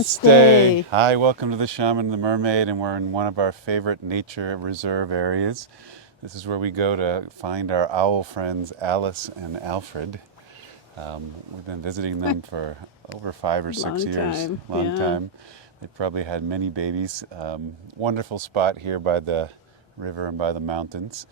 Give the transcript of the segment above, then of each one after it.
Namaste. Hi, welcome to the Shaman and the Mermaid, and we're in one of our favorite nature reserve areas. This is where we go to find our owl friends Alice and Alfred. We've been visiting them for over 5 or 6 years, Long time, long yeah. time. They've probably had many babies. Wonderful spot here by the river and by the mountains.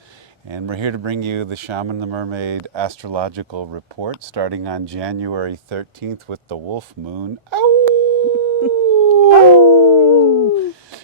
And we're here to bring you the Shaman and the Mermaid Astrological Report starting on January 13th with the wolf moon. Oh!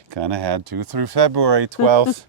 Kind of had to through February 12th,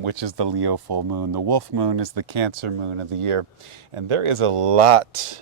which is the Leo full moon. The wolf moon is the Cancer moon of the year. And there is a lot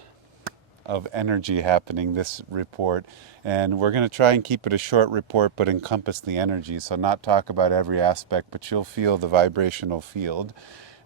of energy happening this report, and we're going to try and keep it a short report but encompass the energy, so not talk about every aspect, but you'll feel the vibrational field.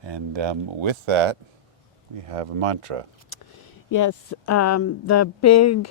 And with that, we have a mantra. Yes, the big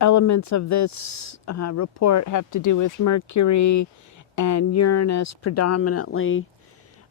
elements of this report have to do with Mercury and Uranus predominantly,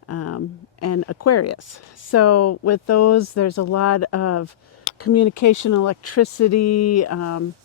and Aquarius. So with those, there's a lot of communication, electricity, kind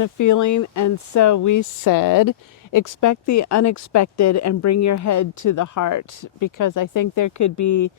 of feeling. And so we said, expect the unexpected and bring your head to the heart, because I think there could be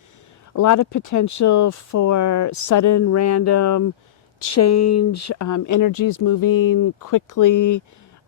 a lot of potential for sudden, random change, energies moving quickly,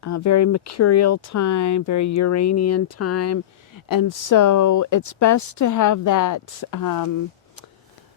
very mercurial time, very Uranian time. And so it's best to have that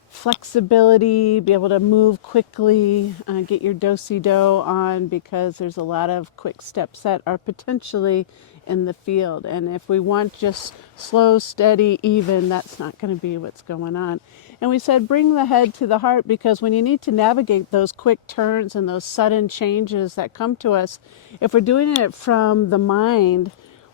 flexibility, be able to move quickly, get your do-si-do on, because there's a lot of quick steps that are potentially in the field. And if we want just slow, steady, even, that's not going to be what's going on. And we said bring the head to the heart, because when you need to navigate those quick turns and those sudden changes that come to us, if we're doing it from the mind,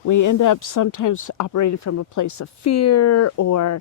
we end up sometimes operating from a place of fear, or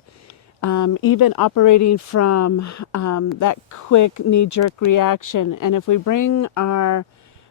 even operating from that quick knee-jerk reaction. And if we bring our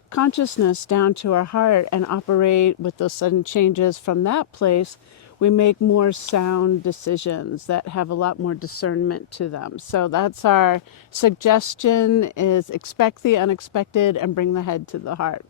consciousness down to our heart and operate with those sudden changes from that place, we make more sound decisions that have a lot more discernment to them. So that's our suggestion, is expect the unexpected and bring the head to the heart.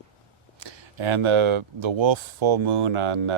And the wolf full moon on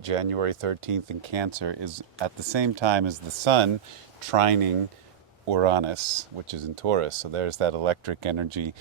January 13th in Cancer is at the same time as the sun trining Uranus, which is in Taurus. So there's that electric energy.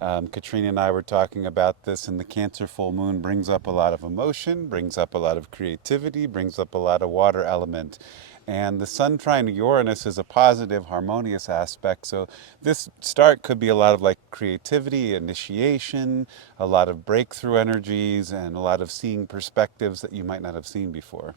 Katrina and I were talking about this, and the Cancer full moon brings up a lot of emotion, brings up a lot of creativity, brings up a lot of water element. And the sun trine Uranus is a positive, harmonious aspect. So this start could be a lot of like creativity, initiation, a lot of breakthrough energies, and a lot of seeing perspectives that you might not have seen before.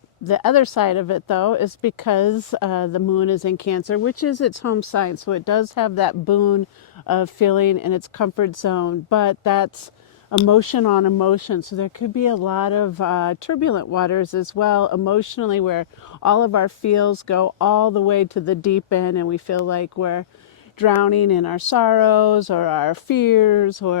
The other side of it, though, is because the moon is in Cancer, which is its home sign. So it does have that boon of feeling in its comfort zone, but that's emotion on emotion. So there could be a lot of turbulent waters as well, emotionally, where all of our feels go all the way to the deep end, and we feel like we're drowning in our sorrows or our fears or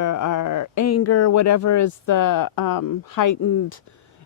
our anger, whatever is the heightened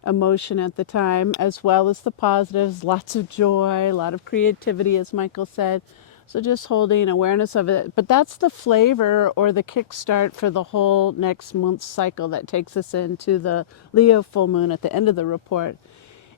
emotion at the time, as well as the positives, lots of joy, a lot of creativity, as Michael said. So just holding awareness of it. But that's the flavor or the kickstart for the whole next month cycle that takes us into the Leo full moon at the end of the report.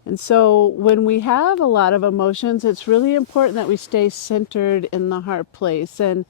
And so when we have a lot of emotions, it's really important that we stay centered in the heart place. And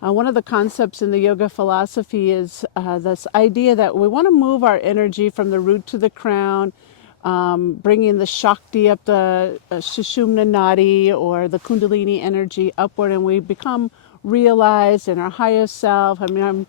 one of the concepts in the yoga philosophy is this idea that we want to move our energy from the root to the crown, bringing the Shakti up the Sushumna Nadi, or the Kundalini energy upward, and we become realized in our highest self. I mean, I'm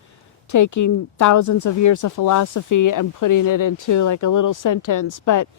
taking thousands of years of philosophy and putting it into like a little sentence, but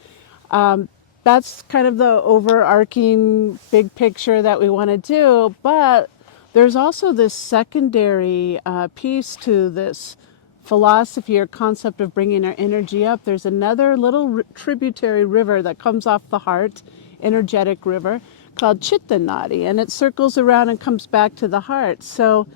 that's kind of the overarching big picture that we want to do. But there's also this secondary piece to this philosophy or concept of bringing our energy up. There's another little tributary river that comes off the heart, energetic river, called Chitta Nadi, and it circles around and comes back to the heart. So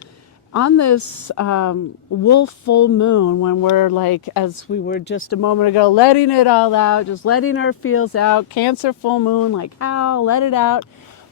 on this wolf full moon, when we're like, as we were just a moment ago, letting it all out, just letting our feels out, Cancer full moon, like how, let it out.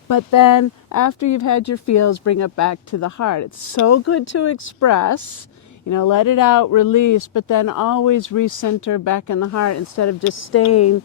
But then after you've had your feels, bring it back to the heart. It's so good to express let it out, release, but then always recenter back in the heart instead of just staying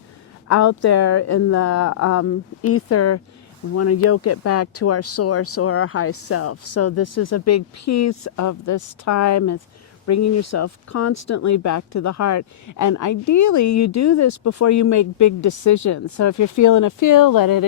out there in the ether. We want to yoke it back to our source or our high self. So this is a big piece of this time, is bringing yourself constantly back to the heart. And ideally, you do this before you make big decisions. So if you're feeling a feel, let it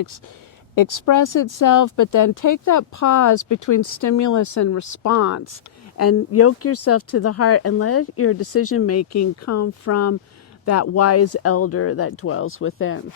express itself, but then take that pause between stimulus and response and yoke yourself to the heart and let your decision making come from that wise elder that dwells within.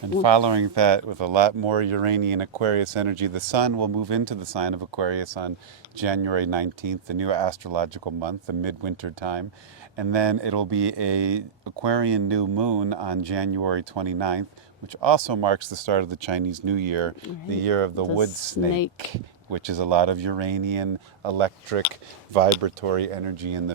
And following that, with a lot more Uranian Aquarius energy, the sun will move into the sign of Aquarius on January 19th, the new astrological month, the midwinter time. And then it'll be a Aquarian new moon on January 29th, which also marks the start of the Chinese New Year, the year of the wood snake, which is a lot of Uranian electric vibratory energy in the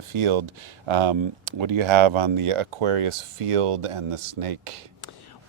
field. What do you have on the Aquarius field and the snake?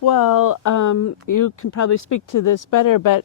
Well, you can probably speak to this better, but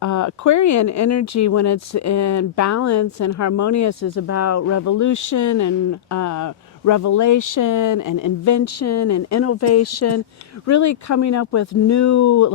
Aquarian energy, when it's in balance and harmonious, is about revolution and revelation and invention and innovation, really coming up with new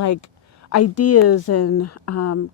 ideas and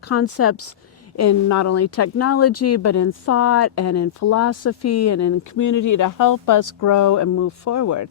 concepts in not only technology, but in thought and in philosophy and in community to help us grow and move forward.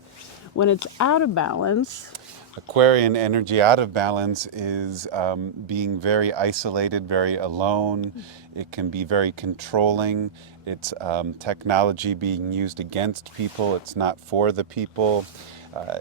When it's out of balance, Aquarian energy out of balance is being very isolated, very alone. It can be very controlling. It's technology being used against people. It's not for the people.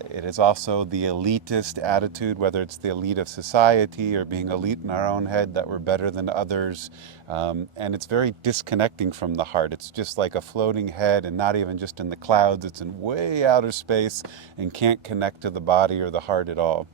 It is also the elitist attitude, whether it's the elite of society or being elite in our own head that we're better than others. And it's very disconnecting from the heart. It's just like a floating head, and not even just in the clouds. It's in way outer space and can't connect to the body or the heart at all.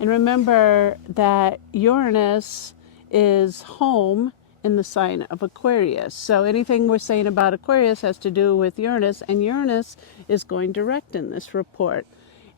and remember that Uranus is home in the sign of Aquarius. So anything we're saying about Aquarius has to do with Uranus, and Uranus is going direct in this report.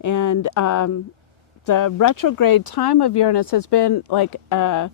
And the retrograde time of Uranus has been like a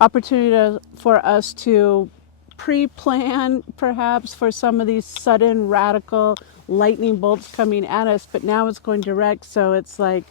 opportunity for us to pre-plan perhaps for some of these sudden radical lightning bolts coming at us, but now it's going direct. So it's like,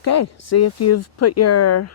okay, see if you've put your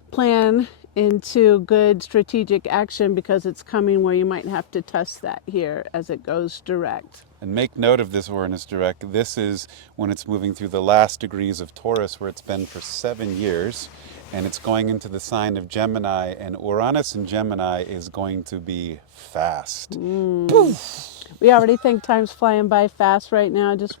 plan into good strategic action, because it's coming where you might have to test that here as it goes direct. And make note of this Uranus direct. This is when it's moving through the last degrees of Taurus, where it's been for 7 years, and it's going into the sign of Gemini, and Uranus in Gemini is going to be fast. We already think time's flying by fast right now. Just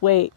wait.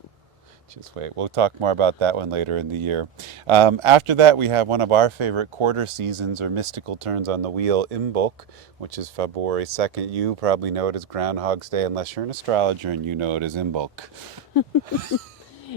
Just wait. We'll talk more about that one later in the year. After that, we have one of our favorite quarter seasons or mystical turns on the wheel, Imbolc, which is February 2nd. You probably know it as Groundhog's Day, unless you're an astrologer and you know it as Imbolc.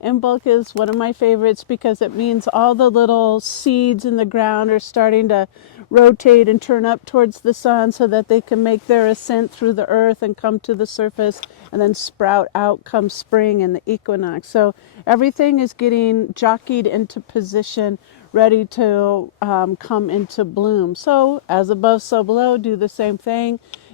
Imbolc is one of my favorites because it means all the little seeds in the ground are starting to rotate and turn up towards the sun so that they can make their ascent through the earth and come to the surface and then sprout out come spring and the equinox. So everything is getting jockeyed into position, ready to come into bloom. So as above, so below, do the same thing.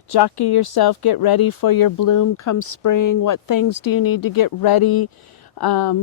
Jockey yourself, get ready for your bloom come spring. What things do you need to get ready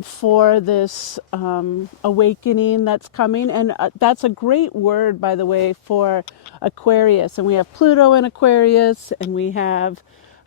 for this awakening that's coming? And that's a great word, by the way, for Aquarius. And we have Pluto in Aquarius, and we have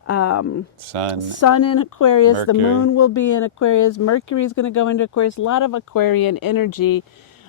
Sun in Aquarius. Mercury. The moon will be in Aquarius. Mercury is going to go into Aquarius. A lot of Aquarian energy.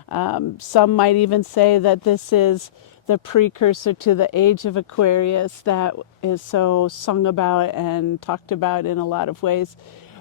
Some might even say that this is the precursor to the age of Aquarius that is so sung about and talked about in a lot of ways.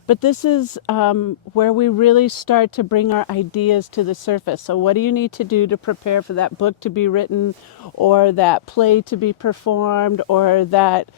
But this is where we really start to bring our ideas to the surface. So what do you need to do to prepare for that book to be written, or that play to be performed, or that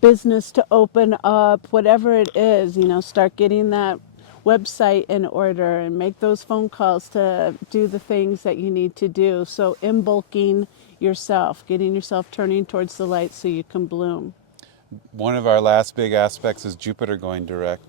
business to open up? Whatever it is, start getting that website in order and make those phone calls to do the things that you need to do. So embulking yourself, getting yourself turning towards the light so you can bloom. One of our last big aspects is Jupiter going direct.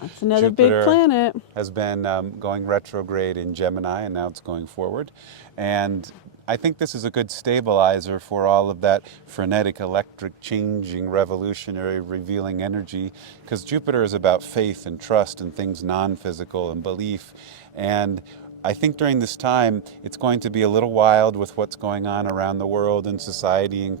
That's another Jupiter big planet. has been going retrograde in Gemini, and now it's going forward. And I think this is a good stabilizer for all of that frenetic, electric, changing, revolutionary, revealing energy, because Jupiter is about faith and trust and things non-physical and belief. And I think during this time, it's going to be a little wild with what's going on around the world and society and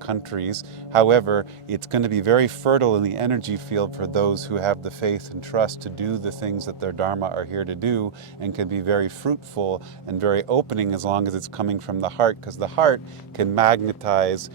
countries. However, it's going to be very fertile in the energy field for those who have the faith and trust to do the things that their Dharma are here to do, and can be very fruitful and very opening as long as it's coming from the heart, because the heart can magnetize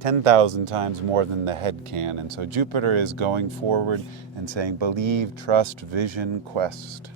10,000 times more than the head can. And so Jupiter is going forward and saying, believe, trust, vision, quest.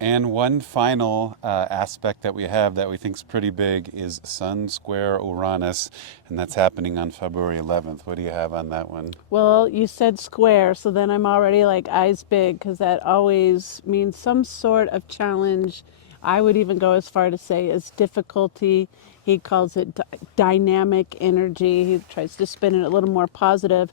And one final aspect that we have that we think is pretty big is Sun square Uranus, and that's happening on February 11th. What do you have on that one? Well, you said square, so then I'm already like eyes big, because that always means some sort of challenge. I would even go as far to say as difficulty. He calls it dynamic energy. He tries to spin it a little more positive.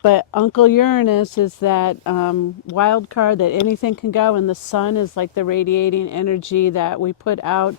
But Uncle Uranus is that wild card that anything can go, and the sun is like the radiating energy that we put out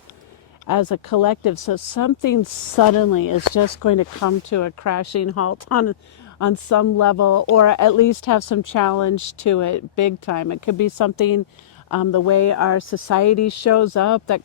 as a collective. So something suddenly is just going to come to a crashing halt on some level, or at least have some challenge to it big time. It could be something, the way our society shows up, that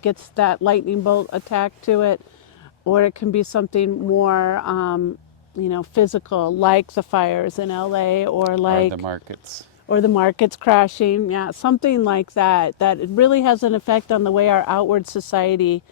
gets that lightning bolt attack to it, or it can be something more physical, like the fires in LA, or Or the markets. the markets crashing. Yeah, something like that. That it really has an effect on the way our outward society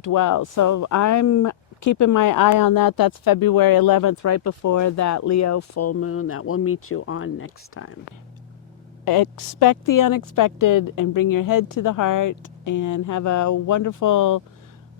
dwells. So I'm keeping my eye on that. That's February 11th, right before that Leo full moon that we'll meet you on next time. Expect the unexpected and bring your head to the heart, and have a wonderful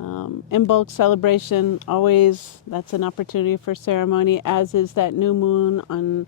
Imbolc celebration. Always, that's an opportunity for ceremony, as is that new moon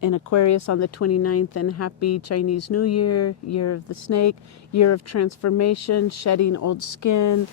in Aquarius on the 29th. And happy Chinese New Year, Year of the Snake, Year of Transformation, shedding old skin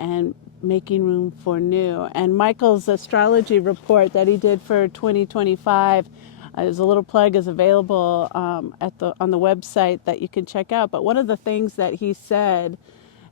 and making room for new. And Michael's astrology report that he did for 2025, as a little plug, is available on the website that you can check out. But one of the things that he said,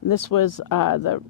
and this was the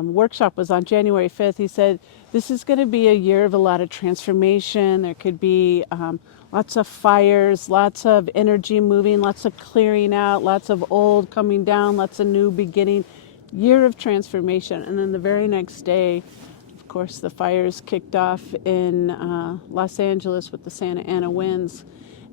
workshop was on January 5th. He said, this is going to be a year of a lot of transformation. There could be lots of fires, lots of energy moving, lots of clearing out, lots of old coming down, lots of new beginning. Year of transformation. And then the very next day, of course, the fires kicked off in Los Angeles with the Santa Ana winds.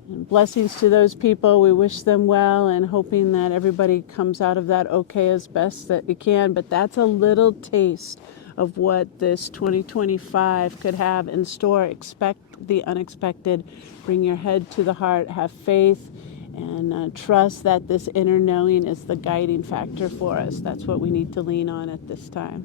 And blessings to those people. We wish them well, and hoping that everybody comes out of that okay as best that you can. But that's a little taste of what this 2025 could have in store. Expect the unexpected. Bring your head to the heart. Have faith, and trust that this inner knowing is the guiding factor for us. That's what we need to lean on at this time.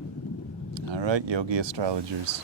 All right, Yogi astrologers.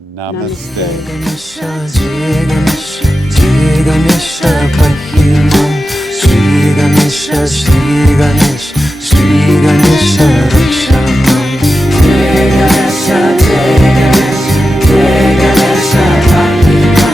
Namaste. Namaste. Shri Ganesha Pahimu, Shri Ganesha, Shri Ganesha, Shri Ganesha Rakshamam. Jai Ganesha, Jai Ganesha, Jai Ganesha Pahimu,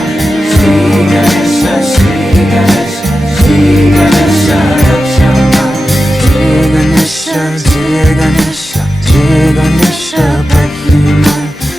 Shri Ganesha, Shri Ganesha, Shri Ganesha Rakshamam. Jai Ganesha, Jai Ganesha, Jai Ganesha Pahimu,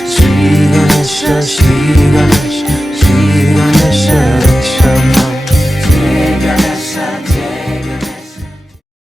Shri Ganesha.